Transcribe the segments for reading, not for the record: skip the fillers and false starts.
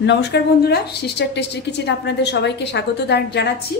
नमस्कार बंधुरा sister tasty kitchen आपनादेर सबाइके स्वागत जानाच्छि।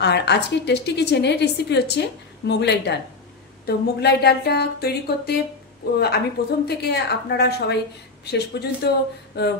और आजके टेस्टी किचेने रेसिपि होच्छे मोगलाई डाल। तो मोगलाई डालटा तैरी करते आमी प्रथम थेके आपनारा सबाई शेष पर्यन्त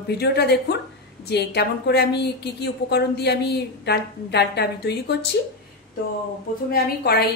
भिडियोटा देखुन जे केमन करे आमी की उपकरण दिये आमी डालटा आमी तैरी करछि। तो प्रथमे आमी कड़ाई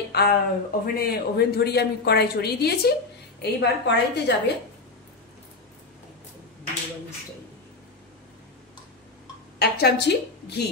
ओभेन धरिये आमी कड़ाई चढ़िये दियेछि। एइबार कड़ाइते जाबे एक चामची घी,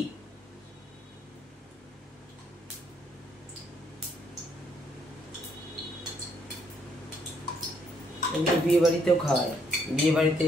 বিয়ে বাড়িতেও খাওয়ায়। বিয়ে বাড়িতে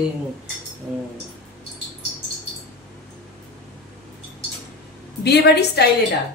বিয়ে বাড়ি স্টাইলে ডাল,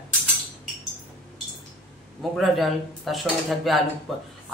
মোগরা ডাল, তার সঙ্গে থাকবে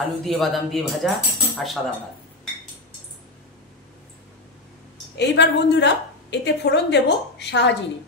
আলু দিয়ে বাদাম দিয়ে ভাজা আর সাদা ভাত। এইবার বন্ধুরা এতে ফোড়ন দেব শাহজিরে,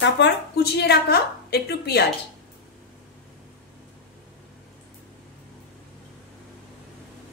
তারপর কুচিয়ে রাখা একটু পেঁয়াজ,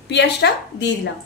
পেঁয়াজটা দিয়ে দিলাম।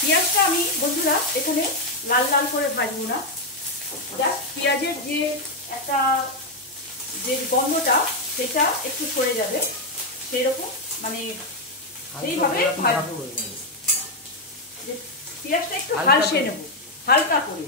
পেঁয়াজটা আমি বন্ধুরা এখানে লাল লাল করে ভাজবো না, জাস্ট পেঁয়াজের যে একটা যে গন্ধটা সেটা একটু সরে যাবে সেরকম মানে সেইভাবে পেঁয়াজটা একটু হালসে নেব, হালকা করে,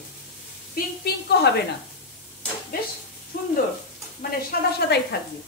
পিঙ্ক পিঙ্কও হবে না, বেশ সুন্দর মানে সাদা সাদাই থাকবে।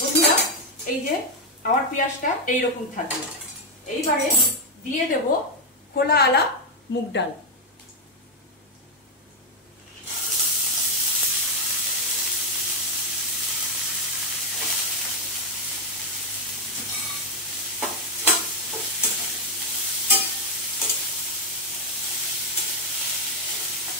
বন্ধুরা এই যে আমার পেঁয়াজটা এইরকম থাকবে। এইবারে দিয়ে দেব খোলা আলা মুগ ডাল,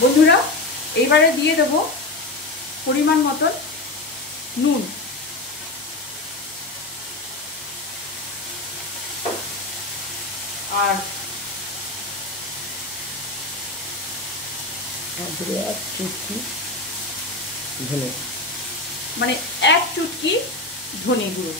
বন্ধুরা এইবারে দিয়ে দেব পরিমাণ মতন নুন, আর মানে এক চুটকি ধনে গুঁড়ো,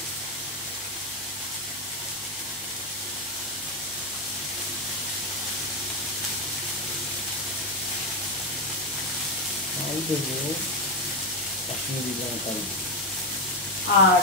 আর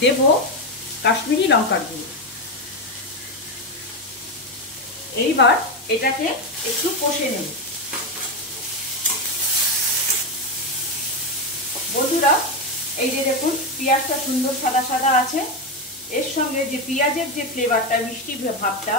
দেব কাশ্মীরি লঙ্কার গুঁড়ো। এইবার এটাকে একটু কষে নেব। বন্ধুরা এই যে দেখুন পেঁয়াজটা সুন্দর সাদা সাদা আছে, এর সঙ্গে যে পেঁয়াজের যে ফ্লেভারটা মিষ্টি ভাবটা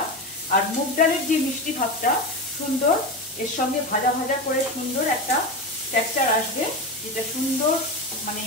আর মুগ ডালের যে মিষ্টি ভাবটা সুন্দর এর সঙ্গে ভাজা ভাজা করে সুন্দর একটা টেক্সচার আসবে, যেটা সুন্দর মানে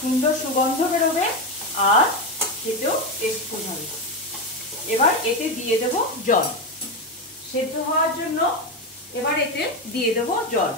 সুন্দর সুগন্ধ বেরোবে আর খেতেও টেস্টফুল হবে। এবার এতে দিয়ে দেব জল সেদ্ধ হওয়ার জন্য। এবার এতে দিয়ে দেব জল।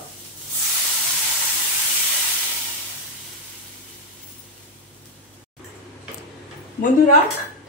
বন্ধুরা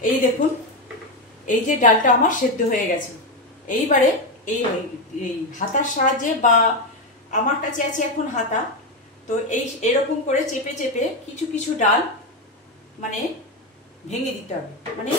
এই দেখুন এই যে ডালটা আমার সেদ্ধ হয়ে গেছে। এইবারে এই হাতার সাহায্যে বা আমার কাছে আছে এখন হাতা, তো এই এরকম করে চেপে চেপে কিছু কিছু ডাল মানে ভেঙে দিতে হবে, মানে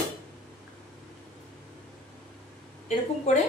এরকম করে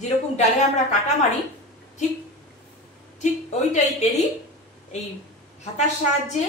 যেরকম ডালে আমরা কাটা মারি ঠিক ঠিক ওই টাইপেরই এই হাতার সাহায্যে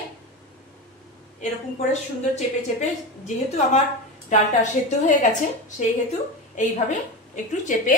এরকম করে সুন্দর চেপে চেপে, যেহেতু আমার ডালটা সেদ্ধ হয়ে গেছে সেই হেতু এইভাবে একটু চেপে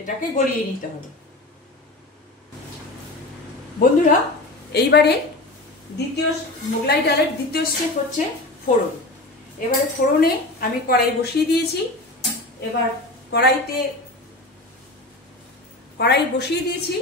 এটাকে গলিয়ে নিতে হবে। বন্ধুরা এইবারে দ্বিতীয় মোগলাই ডালের দ্বিতীয় স্টেপ হচ্ছে ফোড়ন। এবারে ফোড়নে আমি কড়াই বসিয়ে দিয়েছি। এবার কড়াই বসিয়ে দিয়েছি,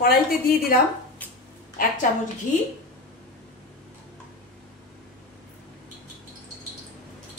কড়াইতে দিয়ে দিলাম 1 চামচ ঘি।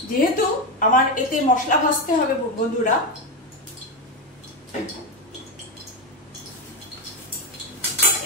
যেহেতু আমার এতে মশলা ভাজতে হবে বন্ধুরা,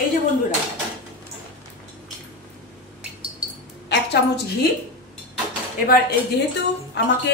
এই যে বন্ধুরা 1 চামচ ঘি। এবার এই যেহেতু আমাকে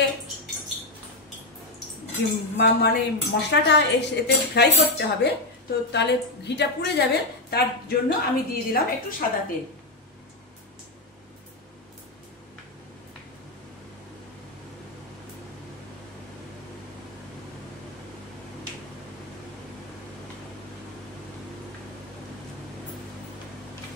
মানে মশলাটা এতে ফ্রাই করতে হবে, তো তাহলে ঘিটা পুড়ে যাবে, তার জন্য আমি দিয়ে দিলাম একটু সাদা তেল।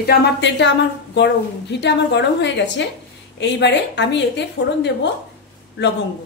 এটা আমার তেলটা আমার গরম, ঘিটা আমার গরম হয়ে গেছে। এইবারে আমি এতে ফোড়ন দেব লবঙ্গ।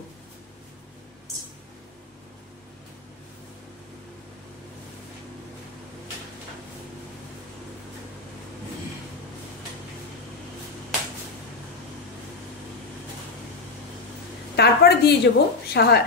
তারপরে দিয়ে দেব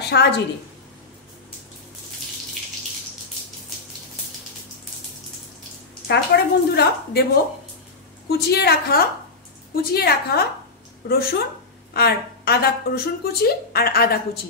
শাহজিরে। তারপরে বন্ধুরা দেব কুচিয়ে রাখা রসুন আর আদা, রসুন কুচি আর আদা কুচি।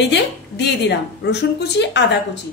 এই যে দিয়ে দিলাম রসুন কুচি, আদা কুচি।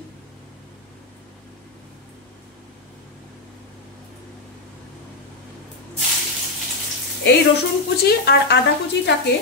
এই রসুন কুচি আর আদা কুচিটাকে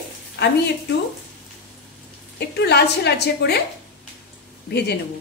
আমি একটু লালচে লালচে করে ভেজে নেব।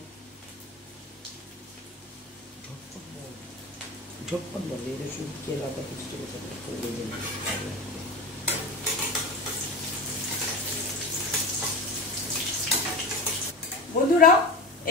বন্ধুরা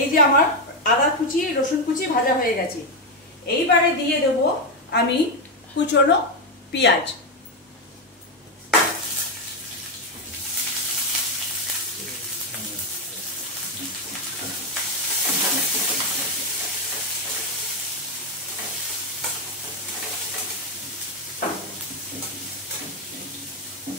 এই যে আমার আদা কুচি রসুন কুচি ভাজা হয়ে গেছে। এইবারে দিয়ে দেব আমি কুচনো পেঁয়াজ।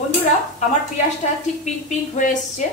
বন্ধুরা আমার পেঁয়াজটা ঠিক পিঙ্ক পিঙ্ক হয়ে এসছে।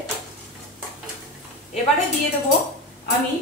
এবারে দিয়ে দেব আমি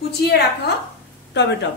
কুচিয়ে রাখা টমেটো।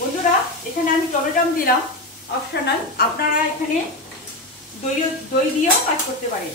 বন্ধুরা এখানে আমি টমেটো দিলাম অপশনাল, আপনারা এখানে দই দিয়েও কাজ করতে পারেন।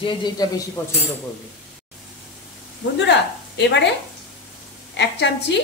যে যেটা বেশি পছন্দ করবে। বন্ধুরা এবারে 1 চামচি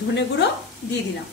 ধনে গুঁড়ো দিয়ে দিলাম।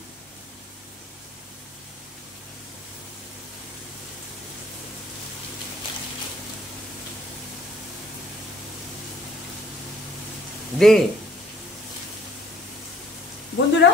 বন্ধুরা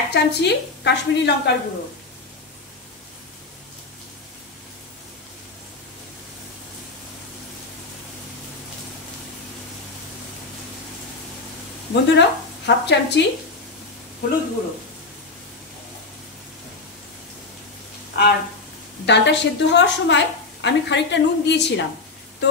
1 চামচি কাশ্মীরি লঙ্কার গুঁড়ো। বন্ধুরা 1/2 চামচি হলুদ গুঁড়ো। আর ডালটা সেদ্ধ হওয়ার সময় আমি খানিকটা নুন দিয়েছিলাম, তো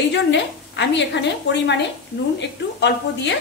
এই জন্যে আমি এখানে পরিমাণে নুন একটু অল্প দিয়ে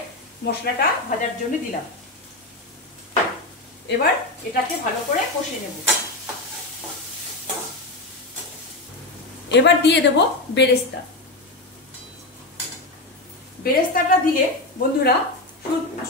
মশলাটা ভাজার জন্য দিলাম। এবার এটাকে ভালো করে কষে নেব। এবার দিয়ে দেব বেরেস্তা। বেরেস্তাটা দিলে বন্ধুরা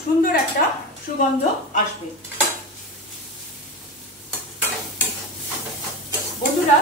সুন্দর একটা সুগন্ধ আসবে। বন্ধুরা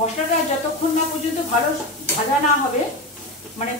মশলাটা যতক্ষণ না পর্যন্ত ভালো ভাজা না হবে, মানে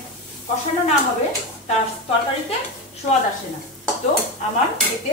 কষানো না হবে, তার তরকারিতে স্বাদ আসে না। তো আমার এতে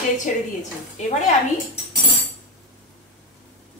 তেল ছেড়ে দিয়েছে। এবারে আমি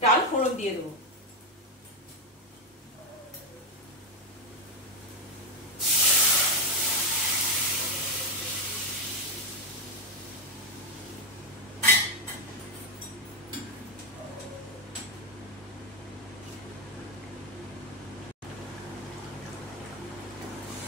ডাল ফোড়ন দিয়ে দেবো।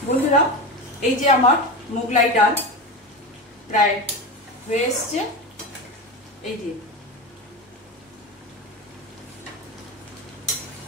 বন্ধুরা এই যে আমার মোগলাই ডাল প্রায় হয়ে এসছে। এই যে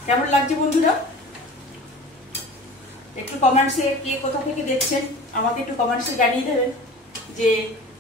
কেমন লাগছে বন্ধুরা, একটু কমেন্টসে কে কোথা থেকে দেখছেন আমাকে একটু কমেন্টসে জানিয়ে দেবেন যে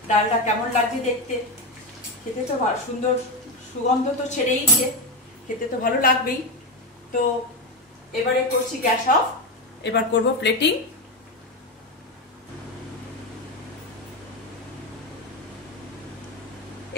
ডালটা কেমন লাগছে দেখতে। খেতে তো সুন্দর সুগন্ধ তো ছেড়েইছে, খেতে তো ভালো লাগবেই। তো এবারে করছি গ্যাস অফ, এবার করব প্লেটিং।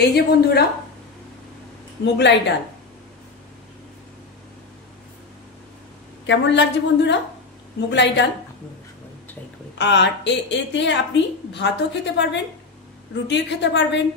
এই যে বন্ধুরা মোগলাই ডাল, কেমন লাগছে বন্ধুরা মোগলাই ডাল। আর এতে আপনি ভাতও খেতে পারবেন, রুটিও খেতে পারবেন,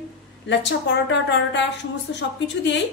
লাচ্ছা পরোটা টরোটা সমস্ত সবকিছু দিয়েই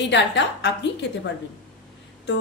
এই ডালটা আপনি খেতে পারবেন। তো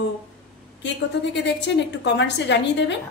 কে কোথা থেকে দেখছেন একটু কমেন্টসে জানিয়ে দেবেন,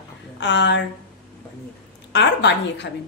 আর বানিয়ে খাবেন।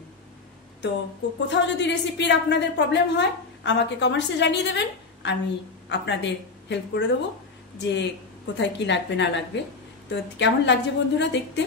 তো কোথাও যদি রেসিপির আপনাদের প্রবলেম হয় আমাকে কমেন্টসে জানিয়ে দেবেন, আমি আপনাদের হেল্প করে দেবো যে কোথায় কি লাগবে না লাগবে। তো কেমন লাগছে বন্ধুরা দেখতে।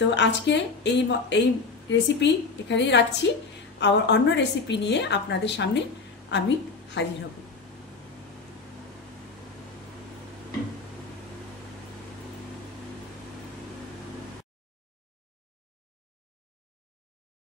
তো আজকে এই রেসিপি এখানেই রাখছি, আর অন্য রেসিপি নিয়ে আপনাদের সামনে আমি হাজির হব।